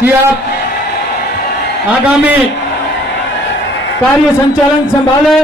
कि आप आगामी कार्य संचालन संभाले।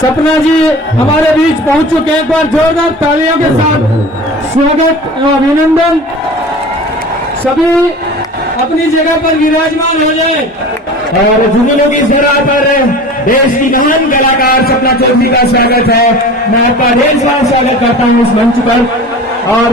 सपना जी हमारे बीच पहुंच चुके हैं, एक बार जोरदार तालियों के साथ स्वागत एवं अभिनंदन। सभी अपनी जगह पर विराजमान हो जाए। और जुगनों की जगह पर देश की महान कलाकार सपना चौधरी का स्वागत है। मैं आपका ढेर सारा स्वागत करता हूं इस मंच पर। और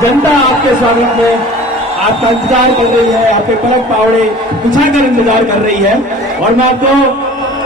जनता आपके स्वागत में आपका इंतजार कर रही है, आपके पलक पावड़े बिछाकर इंतजार कर रही है। और मैं आपको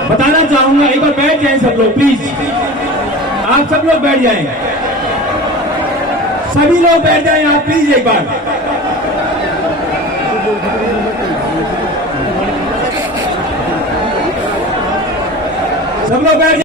बताना चाहूंगा, एक बार बैठ जाएं सब लोग, प्लीज आप सब लोग बैठ जाएं, सभी लोग बैठ जाएं आप प्लीज एक बार। सब लोग बैठ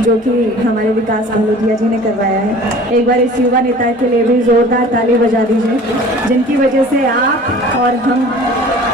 जो कि हमारे विकास भालोटिया जी ने करवाया है। एक बार इस युवा नेता के लिए भी जोरदार ताली बजा दीजिए, जिनकी वजह से आप और हम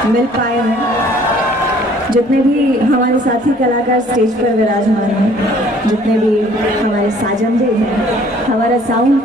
मिल पाए हैं। जितने भी हमारे साथी कलाकार स्टेज पर विराजमान हैं, जितने भी हमारे साजंदे हैं, हमारा साउंड,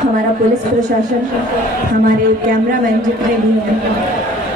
हमारा पुलिस प्रशासन, हमारे कैमरामैन जितने भी हैं,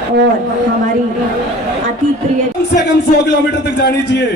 और हमारी अति प्रिय कम से कम 100 किलोमीटर तक जानी चाहिए।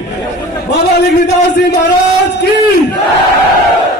बाबा लक्ष्मीदास जी महाराज की,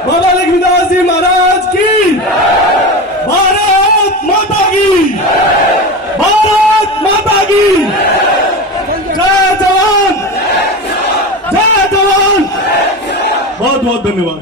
बाबा लक्ष्मीदास जी महाराज की, भारत माता की, भारत माता की। जय जवान, जय जवान। बहुत बहुत धन्यवाद।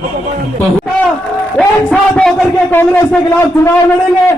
एक साथ होकर के कांग्रेस के खिलाफ चुनाव लड़ेंगे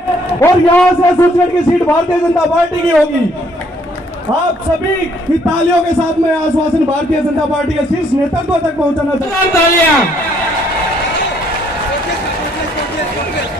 और यहां से सूरजगढ़ की सीट भारतीय जनता पार्टी की होगी। आप सभी की तालियों के साथ में आश्वासन भारतीय जनता पार्टी के शीर्ष नेतृत्व तक पहुंचाना चाहता हूं।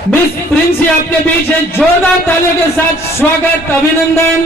मिस प्रिंस आपके बीच है, जोरदार तालियों के साथ स्वागत अभिनंदन।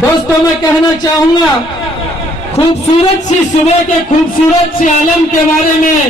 दोस्तों मैं कहना चाहूंगा, खूबसूरत सी सुबह के खूबसूरत से आलम के बारे में,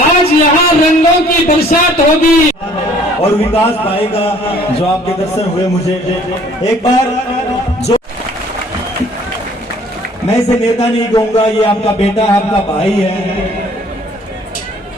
आज यहाँ रंगों की बरसात होगी और विकास पाएगा। जो आपके दर्शन हुए मुझे एक बार, जो मैं इसे नेता नहीं कहूंगा, ये आपका बेटा, आपका भाई है।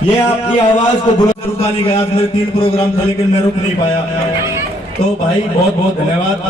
ये आपकी आवाज को बुलंद रुका नहीं गया। मेरे 3 प्रोग्राम थे लेकिन मैं रुक नहीं पाया। तो भाई बहुत बहुत धन्यवाद।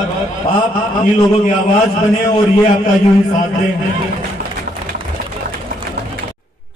आप इन लोगों की आवाज बने और ये आपका यूं ही साथ दें।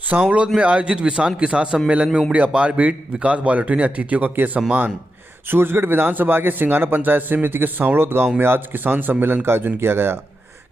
सांवलोद में आयोजित किसान सम्मेलन में उमड़ी अपार भीड़। विकास भालोटिया ने अतिथियों का किया सम्मान। सूरजगढ़ विधानसभा के सिंगाना पंचायत समिति के सांवलोद गांव में आज किसान सम्मेलन का आयोजन किया गया।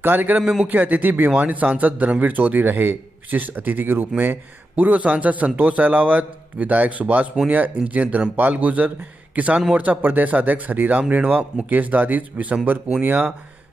कार्यक्रम में मुख्य अतिथि भिवानी सांसद धर्मवीर चौधरी रहे। विशिष्ट अतिथि के रूप में पूर्व सांसद संतोष सहलावत, विधायक सुभाष पूनिया, इंजीनियर धर्मपाल गुर्जर, किसान मोर्चा प्रदेश अध्यक्ष हरिराम रेणवा, मुकेश दादीज, विशंबर पूनिया,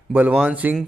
बलवान सिंह,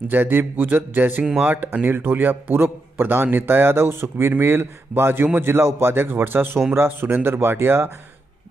जयदीप गुजर, जयसिंह माठ, अनिल ठोलिया, पूर्व प्रधान नीता यादव, सुखबीर मील, बाजियों जिला उपाध्यक्ष वर्षा सोमरा, सुरेंद्र भाटिया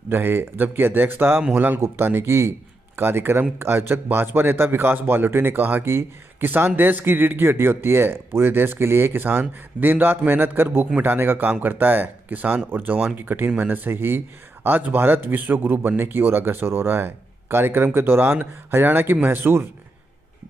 रहे, जबकि अध्यक्षता मोहनलाल गुप्ता ने की। कार्यक्रम आयोजक भाजपा नेता विकास भालोटिया ने कहा कि किसान देश की रीढ़ की हड्डी होती है। पूरे देश के लिए किसान दिन रात मेहनत कर भूख मिटाने का काम करता है। किसान और जवान की कठिन मेहनत से ही आज भारत विश्व गुरु बनने की ओर अग्रसर हो रहा है। कार्यक्रम के दौरान हरियाणा की मशहूर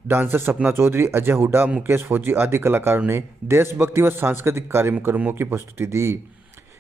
डांसर सपना चौधरी, अजय हुड्डा, मुकेश फौजी आदि कलाकारों ने देशभक्ति व सांस्कृतिक कार्यक्रमों की प्रस्तुति दी।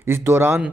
इस दौरान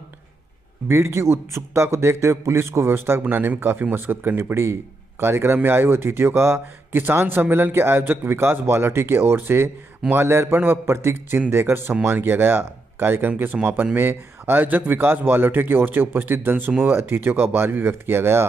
भीड़ की उत्सुकता को देखते हुए पुलिस को व्यवस्था बनाने में काफ़ी मशक्कत करनी पड़ी। कार्यक्रम में आए हुए अतिथियों का किसान सम्मेलन के आयोजक विकास भालोटिया की ओर से माल्यार्पण व प्रतीक चिन्ह देकर सम्मान किया गया। कार्यक्रम के समापन में आयोजक विकास भालोटिया की ओर से उपस्थित जनसमूह व अतिथियों का आभार भी व्यक्त किया गया।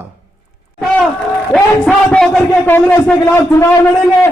एक साथ होकर के कांग्रेस के खिलाफ चुनाव लड़ेंगे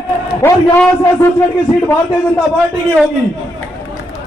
और यहां से सूरजगढ़ की सीट भारतीय जनता पार्टी की होगी।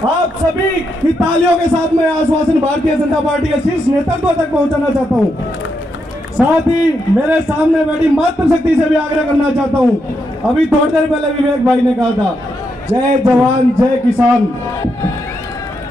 आप सभी की तालियों के साथ में आश्वासन भारतीय जनता पार्टी के शीर्ष नेतृत्व तक पहुंचाना चाहता हूं। साथ ही मेरे सामने बैठी मातृशक्ति से भी आग्रह करना चाहता हूं। अभी थोड़ी देर पहले विवेक भाई ने कहा था, जय जवान जय किसान।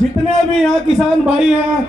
जितने भी यहाँ किसान भाई हैं,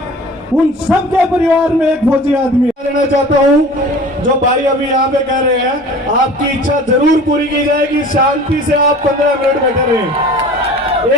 उन सबके परिवार में एक फौजी आदमी लेना चाहता हूं। जो भाई अभी यहाँ पे कह रहे हैं, आपकी इच्छा जरूर पूरी की जाएगी। शांति से आप 15 मिनट बैठे रहे,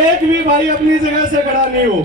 एक भी भाई अपनी जगह से खड़ा नहीं हो।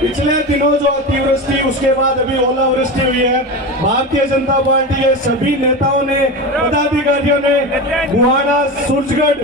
पिछले दिनों जो अतिवृष्टि, उसके बाद अभी ओलावृष्टि हुई है, भारतीय जनता पार्टी के सभी नेताओं ने, पदाधिकारियों ने बुहाना, सूरजगढ़,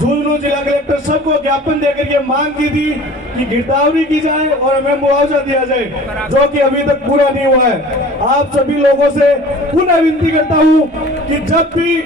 झुंझुनू जिला कलेक्टर सबको ज्ञापन देकर ये मांग की थी कि गिरदावरी की जाए और हमें मुआवजा दिया जाए, जो कि अभी तक पूरा नहीं हुआ है। आप सभी लोगों से पुनः विनती करता हूं कि जब भी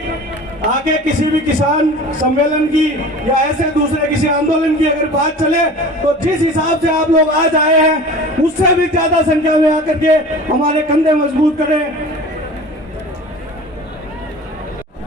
आगे किसी भी किसान सम्मेलन की या ऐसे दूसरे किसी आंदोलन की अगर बात चले, तो जिस हिसाब से आप लोग आज आए हैं उससे भी ज्यादा संख्या में आकर के हमारे कंधे मजबूत करें।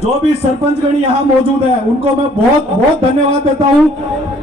जो भी सरपंचगण यहाँ मौजूद है उनको मैं बहुत बहुत धन्यवाद देता हूँ।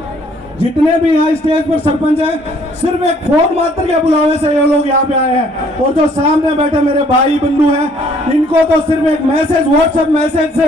जितने भी यहाँ स्टेज पर सरपंच हैं, सिर्फ एक फोन मात्र के बुलावे से ये लोग यहाँ पे आए हैं। और जो सामने बैठे मेरे भाई बंधु हैं, इनको तो सिर्फ एक मैसेज, व्हाट्सएप मैसेज से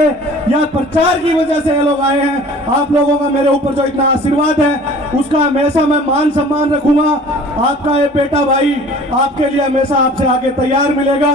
या प्रचार की वजह से ये लोग आए हैं। आप लोगों का मेरे ऊपर जो इतना आशीर्वाद है उसका हमेशा मैं मान सम्मान रखूंगा। आपका ये बेटा भाई आपके लिए हमेशा आपसे आगे तैयार मिलेगा।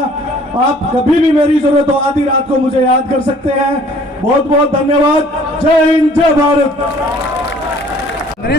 आप कभी भी मेरी जरूरत हो आधी रात को मुझे याद कर सकते हैं। बहुत बहुत धन्यवाद। जय हिंद, जय भारत।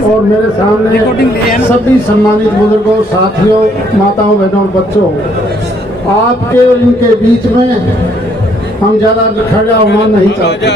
और मेरे सामने सभी सम्मानित बुजुर्गों, साथियों, माताओं, बहनों और बच्चों, आपके और इनके बीच में हम ज्यादा खड़ा होना नहीं चाहते।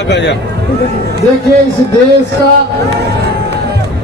देखिए, इस देश का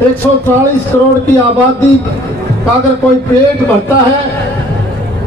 140 करोड़ की आबादी का अगर कोई पेट भरता है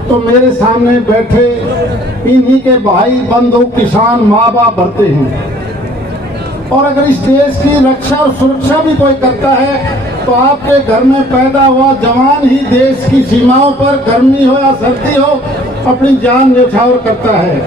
तो मेरे सामने बैठे इन्हीं के भाई बंधु किसान माँ बाप भरते हैं। और अगर इस देश की रक्षा और सुरक्षा भी कोई करता है तो आपके घर में पैदा हुआ जवान ही देश की सीमाओं पर गर्मी हो या सर्दी हो अपनी जान न्यौछावर करता है।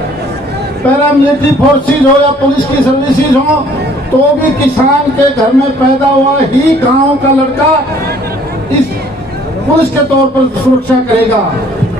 पैरामिलिट्री फोर्सेज हो या पुलिस की सर्विसेज हो, तो भी किसान के घर में पैदा हुआ ही गांव का लड़का इस पुलिस के तौर पर सुरक्षा करेगा।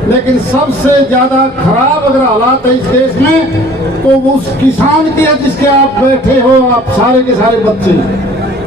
लेकिन सबसे ज्यादा खराब अगर हालात है इस देश में तो वो उस किसान की है जिसके आप बैठे हो, आप सारे के सारे बच्चे।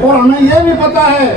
और हमें ये भी पता है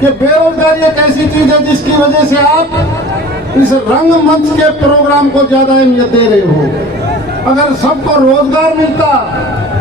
कि बेरोजगारी एक ऐसी चीज है जिसकी वजह से आप इस रंगमंच के प्रोग्राम को ज्यादा अहमियत दे रहे हो। अगर सबको रोजगार मिलता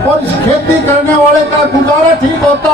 और इस खेती करने वाले का गुजारा ठीक होता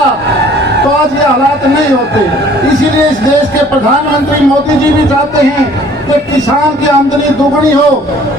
तो आज ये हालात नहीं होते। इसीलिए इस देश के प्रधानमंत्री मोदी जी भी चाहते हैं कि किसान की आमदनी दुगनी हो।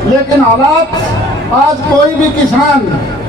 लेकिन हालात, आज कोई भी किसान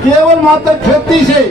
केवल मात्र खेती से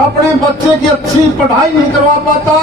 अपने बच्चे की अच्छी पढ़ाई नहीं करवा पाता,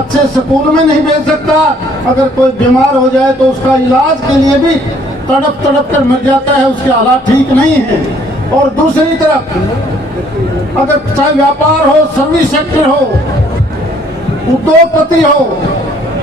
अच्छे स्कूल में नहीं भेज सकता। अगर कोई बीमार हो जाए तो उसका इलाज के लिए भी तड़प तड़प कर मर जाता है, उसके हालात ठीक नहीं है। और दूसरी तरफ अगर चाहे व्यापार हो, सर्विस सेक्टर हो, उद्योगपति हो,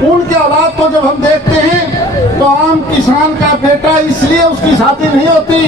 उनके हालात को जब हम देखते हैं तो आम किसान का बेटा इसलिए उसकी शादी नहीं होती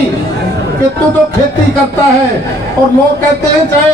कि तू तो खेती करता है। और लोग कहते हैं चाहे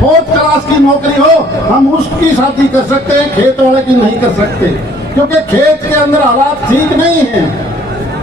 4th क्लास की नौकरी हो हम उसकी शादी कर सकते हैं, खेत वाले की नहीं कर सकते, क्योंकि खेत के अंदर हालात ठीक नहीं है।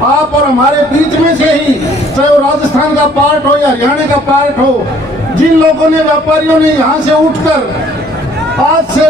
आप और हमारे बीच में से ही, चाहे वो राजस्थान का पार्ट हो या हरियाणा का पार्ट हो, जिन लोगों ने, व्यापारियों ने यहाँ से उठकर आज से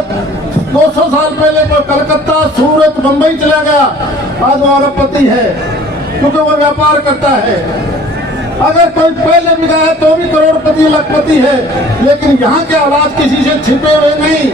200 साल पहले वो कलकत्ता, सूरत, बंबई चला गया, आज वो अरबपति है क्योंकि वो व्यापार करता है। अगर कोई पहले भी गया है तो भी करोड़पति, लखपति है। लेकिन यहाँ के हालात किसी से छिपे हुए नहीं।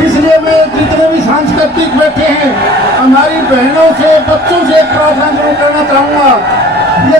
इसलिए मैं जितने भी सांस्कृतिक बैठे हैं, हमारी बहनों से, बच्चों से एक प्रार्थना जरूर करना चाहूंगा। ये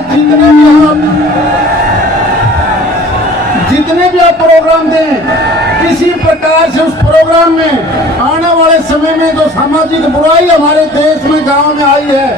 जितने भी आप प्रोग्राम दें, किसी प्रकार से उस प्रोग्राम में आने वाले समय में जो सामाजिक बुराई हमारे देश में, गांव में आई है,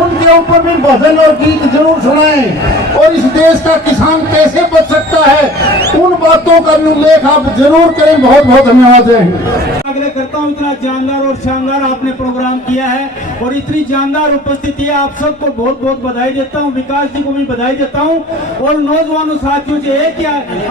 उनके ऊपर भी भजन और गीत जरूर सुनाएं। और इस देश का किसान कैसे बच सकता है, उन बातों का भी उल्लेख आप जरूर करें। बहुत बहुत धन्यवाद है। आग्रह करता हूँ, इतना जानदार और शानदार आपने प्रोग्राम किया है और इतनी जानदार उपस्थिति है, आप सबको बहुत बहुत बधाई देता हूँ। विकास जी को भी बधाई देता हूँ। और नौजवानों साथियों से एक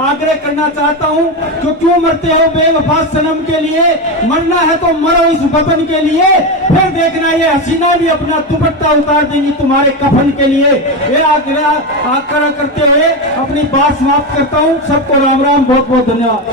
आग्रह करना चाहता हूँ, जो क्यों मरते हो बेवफा सनम के लिए, मरना है तो मरो इस वतन के लिए, फिर देखना ये हसीना भी अपना दुपट्टा उतार देंगी तुम्हारे कफन के लिए। ये आग्रह करते हुए अपनी बात समाप्त करता हूँ। सबको राम राम, बहुत बहुत धन्यवाद।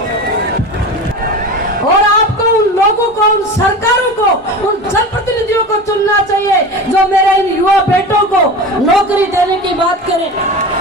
और आपको, उन लोगों को, उन सरकारों को, उन जनप्रतिनिधियों को चुनना चाहिए जो मेरे इन युवा बेटों को नौकरी देने की बात करें,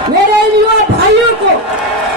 मेरे इन युवा भाइयों को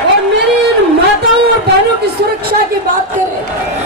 और मेरी इन माताओं और बहनों की सुरक्षा की बात करें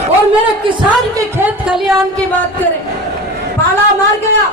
और मेरे किसान के खेत खलिहान की बात करें। पाला मार गया,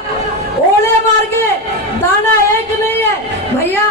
ओले मार गए, दाना एक नहीं है भैया,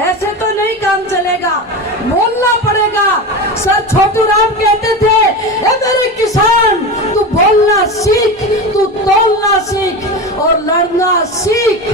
ऐसे तो नहीं काम चलेगा, बोलना पड़ेगा। सर छोटू राम कहते थे, ए मेरे किसान तू बोल बोलना सीख, तू तोलना सीख और लड़ना सीख।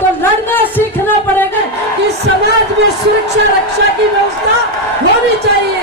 तो लड़ना सीखना पड़ेगा कि समाज में सुरक्षा रक्षा की व्यवस्था होनी चाहिए।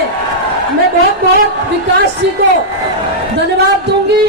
मैं बहुत बहुत विकास जी को धन्यवाद दूंगी।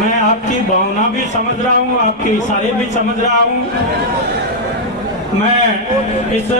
मैं आपकी भावना भी समझ रहा हूँ, आपके इशारे भी समझ रहा हूँ। मैं इस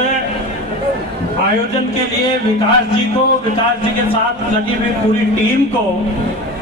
आयोजन के लिए विकास जी के साथ लगी हुई पूरी टीम को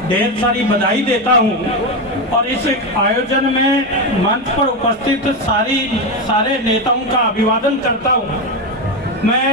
ढेर सारी बधाई देता हूँ और इस आयोजन में मंच पर उपस्थित सारे नेताओं का अभिवादन करता हूँ। मैं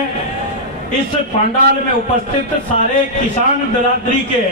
इस पंडाल में उपस्थित सारे किसान बिरादरी के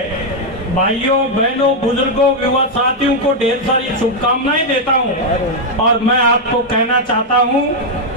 भाइयों बहनों बुजुर्गों युवा साथियों को ढेर सारी शुभकामनाएं देता हूं और मैं आपको कहना चाहता हूं,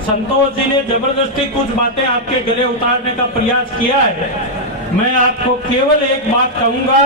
संतोष जी ने जबरदस्ती कुछ बातें आपके गले उतारने का प्रयास किया है। मैं आपको केवल एक बात कहूंगा,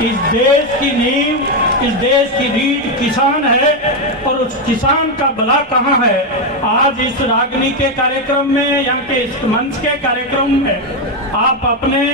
इस देश की नींव, इस देश की रीढ़ किसान है और उस किसान का भला कहाँ है। आज इस रागनी के कार्यक्रम में, यहाँ के इस मंच के कार्यक्रम में आप अपने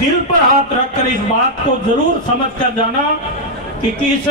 दिल पर हाथ रखकर इस बात को जरूर समझ कर जाना कि किस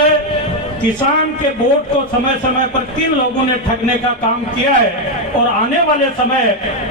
किसान के वोट को समय समय पर किन लोगों ने ठगने का काम किया है और आने वाले समय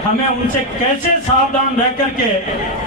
हमें उनसे कैसे सावधान रह करके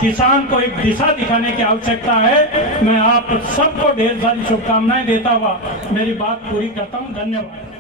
किसान को एक दिशा दिखाने की आवश्यकता है। मैं आप सबको ढेर सारी शुभकामनाएं देता हुआ मेरी बात पूरी करता हूं। धन्यवाद।